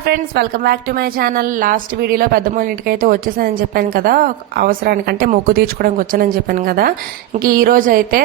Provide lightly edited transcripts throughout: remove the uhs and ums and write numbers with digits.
Hi friends, welcome back to my channel. Last వీడియోలో పెద్దమ్మ ఇంటికి అయితే వచ్చేసానని చెప్పాను కదా, అవసరానికంటే మొక్కు తీర్చుకోవడానికి వచ్చానని చెప్పాను కదా. ఇంక ఈ రోజు అయితే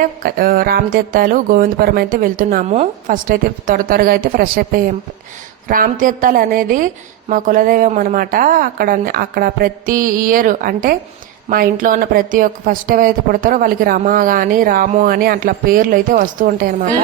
రామతీర్థాలు గోవిందపురం అయితే వెళ్తున్నాము. ఫస్ట్ అయితే త్వరగా అయితే ఫ్రెష్ అయిపోయాం. రామతీర్థాలు అనేది మా కులదైవం అనమాట. అక్కడ ప్రతి ఇయర్ అంటే మా ఇంట్లో ఉన్న ప్రతి ఒక్క ఫస్ట్ ఎవరైతే పుడతారో వాళ్ళకి రమ గాని రాము అని అట్లా పేర్లు అయితే వస్తూ ఉంటాయి అనమాట.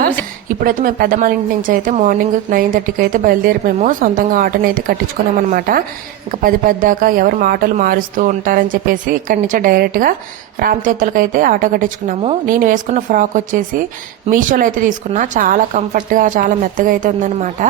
ఇప్పుడైతే మేము పెద్దమ్మ ఇంటి నుంచి అయితే మార్నింగ్ 9:30కి అయితే బయలుదేరిపోయాము. సొంతంగా ఆటోని అయితే కట్టించుకున్నాం అనమాట. ఇంకా 10 దాకా ఎవరు ఆటోలు మారుస్తూ ఉంటారని చెప్పేసి ఇక్కడి నుంచే డైరెక్ట్ గా రామతీర్థాలకు అయితే ఆటో కట్టించుకున్నాము. నేను వేసుకున్న ఫ్రాక్ వచ్చేసి మీషోలో అయితే తీసుకున్నా. చాలా కంఫర్ట్ గా చాలా మెత్తగా అయితే ఉందన్నమాట.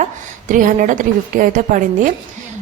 300-350 అయితే పడింది.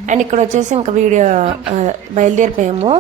అండ్ ఇక్కడ వచ్చేసి ఇంకా బయలుదేరిపోయాము.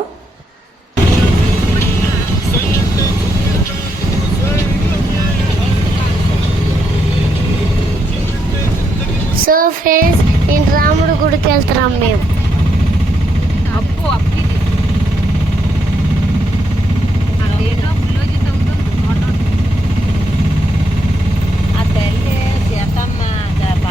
సో ఫ్రెండ్స్, నేను రాముడు గుడికి వెళ్తున్నాం మేము.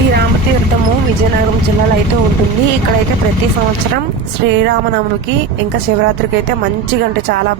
ఈ రామతీర్థము విజయనగరం జిల్లాలో అయితే ఉంటుంది. ఇక్కడైతే ప్రతి సంవత్సరం శ్రీరామనవమికి ఇంకా శివరాత్రికి అయితే మంచిగా అంటే చాలా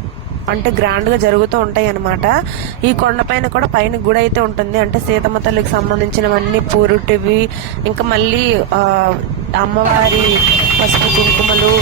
గ్రాండ్ గా జరుగుతూ ఉంటాయి అనమాట. ఈ కొండపైన కూడా పైన గుడి అయితే ఉంటుంది. అంటే సీతమ్మ తల్లికి సంబంధించినవన్నీ పూరుటివి, ఇంకా మళ్ళీ అమ్మవారి పసుపు కుంకుమలు,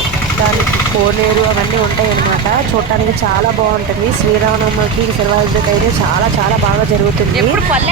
దానికి కోనేరు అవన్నీ ఉంటాయి అనమాట. చూడటానికి చాలా బాగుంటుంది. శ్రీరామనవమికి శివరాత్రికి అయితే చాలా చాలా బాగా జరుగుతుంది.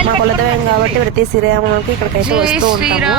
మా కులదైవం కాబట్టి ప్రతి శ్రీరామనవమికి ఇక్కడికైతే వస్తూ ఉంటాము.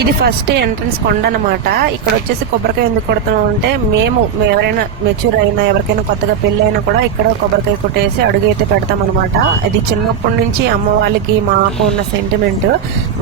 ఇది ఫస్ట్ ఎంట్రన్స్ కొండ అనమాట. ఇక్కడ వచ్చేసి కొబ్బరికాయ ఎందుకు కొడుతున్నాం అంటే మేము ఎవరైనా మెచ్యూర్ అయినా ఎవరికైనా కొత్తగా పెళ్లి అయినా కూడా ఇక్కడ కొబ్బరికాయ కొట్టేసి అడుగు అయితే పెడతాం అనమాట. ఇది చిన్నప్పటి నుంచి అమ్మ వాళ్ళకి మాకు ఉన్న సెంటిమెంట్,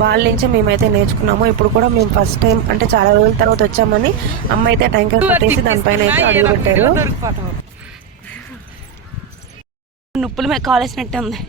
వాళ్ళ నుంచి మేమైతే నేర్చుకున్నాము. ఇప్పుడు కూడా మేము ఫస్ట్ టైం అంటే చాలా రోజుల తర్వాత వచ్చామని అమ్మ అయితే టెంకాయ కొట్టేసి దానిపైన అయితే అడుగు పెట్టారు. నొప్పులు మేము కాలేసినట్టే ఉంది.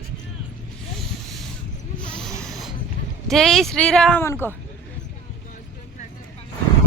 జై శ్రీరామ్ అనుకో.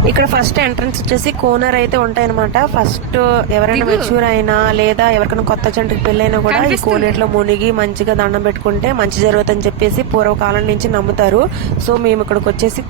ఇక్కడ ఫస్ట్ ఎంట్రన్స్ వచ్చేసి కోనర్ అయితే ఉంటాయి అనమాట. ఫస్ట్ ఎవరైనా మెచ్యూర్ అయినా లేదా ఎవరికైనా కొత్త జంటకి పెళ్ళైనా కూడా ఈ కోనేరులో మునిగి మంచిగా దండం పెట్టుకుంటే మంచి జరుగుతుందని చెప్పేసి పూర్వకాలం నుంచి నమ్ముతారు. సో మేము ఇక్కడికి వచ్చేసి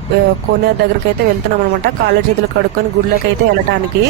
కోనేరు దగ్గరకు అయితే వెళ్తున్నాం అనమాట. కాళ్ళ చేతులు కడుక్కొని గుడిలోకి అయితే వెళ్ళటానికి.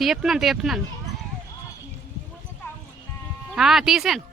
తీస్తున్నాను తీసాను.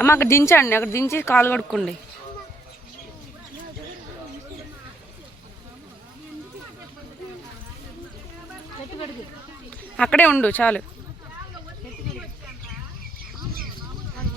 అమ్మ అక్కడ దించండి, అక్కడ దించి కాలు కడుక్కోండి. అక్కడే ఉండు చాలు.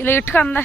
ఇలా ఇట్టుకు అందా.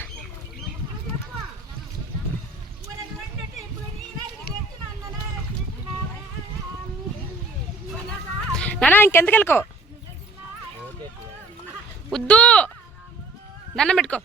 నానా ఇంకెందుకు వెళ్ళుకో, వద్దు, దండం పెట్టుకో.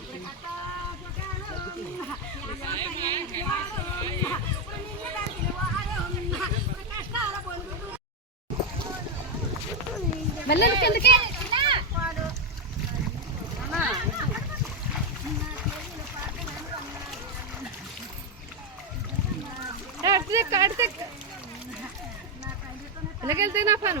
వెళ్తే నా పని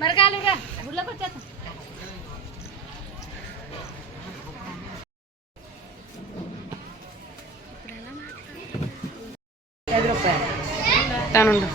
మరి కాలుగా గుళ్ళకి వచ్చేస్తాం. తనుండు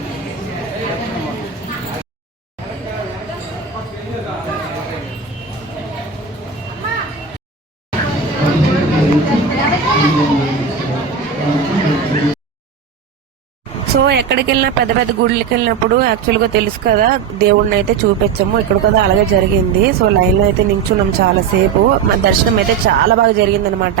సో ఎక్కడికి వెళ్ళినా పెద్ద పెద్ద గుడికి వెళ్ళినప్పుడు యాక్చువల్ గా తెలుసు కదా దేవుడిని అయితే చూపించము. ఇక్కడ కదా అలాగే జరిగింది. సో లైన్ లో అయితే నించున్నాం చాలా సేపు. మా దర్శనం అయితే చాలా బాగా జరిగింది అనమాట.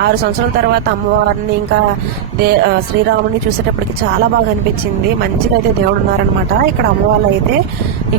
6 సంవత్సరాల తర్వాత అమ్మవారిని ఇంకా శ్రీరాముని చూసేటప్పటికి చాలా బాగా అనిపించింది. మంచిగా అయితే దేవుడు ఉన్నారనమాట. ఇక్కడ అమ్మవాళ్ళు అయితే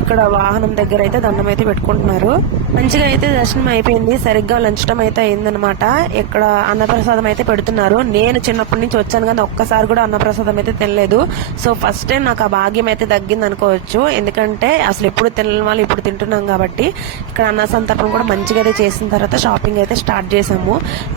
ఇక్కడ వాహనం దగ్గర అయితే దండం అయితే పెట్టుకుంటున్నారు. మంచిగా అయితే దర్శనం అయిపోయింది. సరిగ్గా లంచ్ టైం అయితే అయిందనమాట. ఇక్కడ అన్నప్రసాదం అయితే పెడుతున్నారు. నేను చిన్నప్పటి నుంచి వచ్చాను కానీ ఒక్కసారి కూడా అన్నప్రసాదం అయితే తినలేదు. సో ఫస్ట్ టైం నాకు ఆ భాగ్యం అయితే తగ్గింది అనుకోవచ్చు. ఎందుకంటే అసలు ఎప్పుడు తినని వాళ్ళు ఇప్పుడు తింటున్నాం కాబట్టి. ఇక్కడ అన్న సంతర్పణ కూడా మంచిగా అయితే చేసిన తర్వాత షాపింగ్ అయితే స్టార్ట్ చేసాము.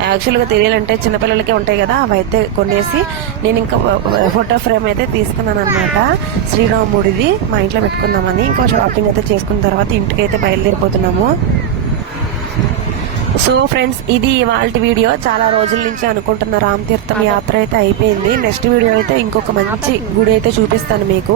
యాక్చువల్ గా తెలియాలంటే చిన్నపిల్లలకే ఉంటాయి కదా, అవి అయితే కొనేసి నేను ఇంకా ఫోటో ఫ్రేమ్ అయితే తీసుకున్నాను అనమాట. శ్రీరాముడిది మా ఇంట్లో పెట్టుకుందామని. ఇంకా షాపింగ్ అయితే చేసుకున్న తర్వాత ఇంటికి అయితే బయలుదేరిపోతున్నాము. సో ఫ్రెండ్స్, ఇది ఇవాళ వీడియో. చాలా రోజుల నుంచి అనుకుంటున్న రామ్ తీర్థం యాత్ర అయితే అయిపోయింది. నెక్స్ట్ వీడియో అయితే ఇంకొక మంచి గుడి అయితే చూపిస్తాను మీకు.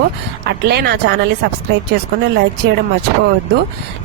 అట్లే నా ఛానల్ ని సబ్స్క్రైబ్ చేసుకుని లైక్ చేయడం మర్చిపోవద్దు.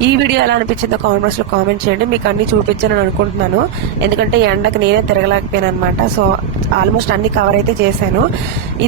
ఈ వీడియో ఎలా అనిపించిందో కామెంట్స్ లో కామెంట్ చేయండి. మీకు అన్ని చూపించాలని అనుకుంటున్నాను. ఎందుకంటే ఎండకు నేనే తిరగలేకపోయాను అనమాట. సో ఆల్మోస్ట్ అన్ని కవర్ అయితే చేశాను.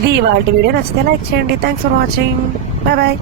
ఇది ఇవాళ వీడియో. నచ్చితే లైక్ చేయండి. Thanks for watching. Bye bye.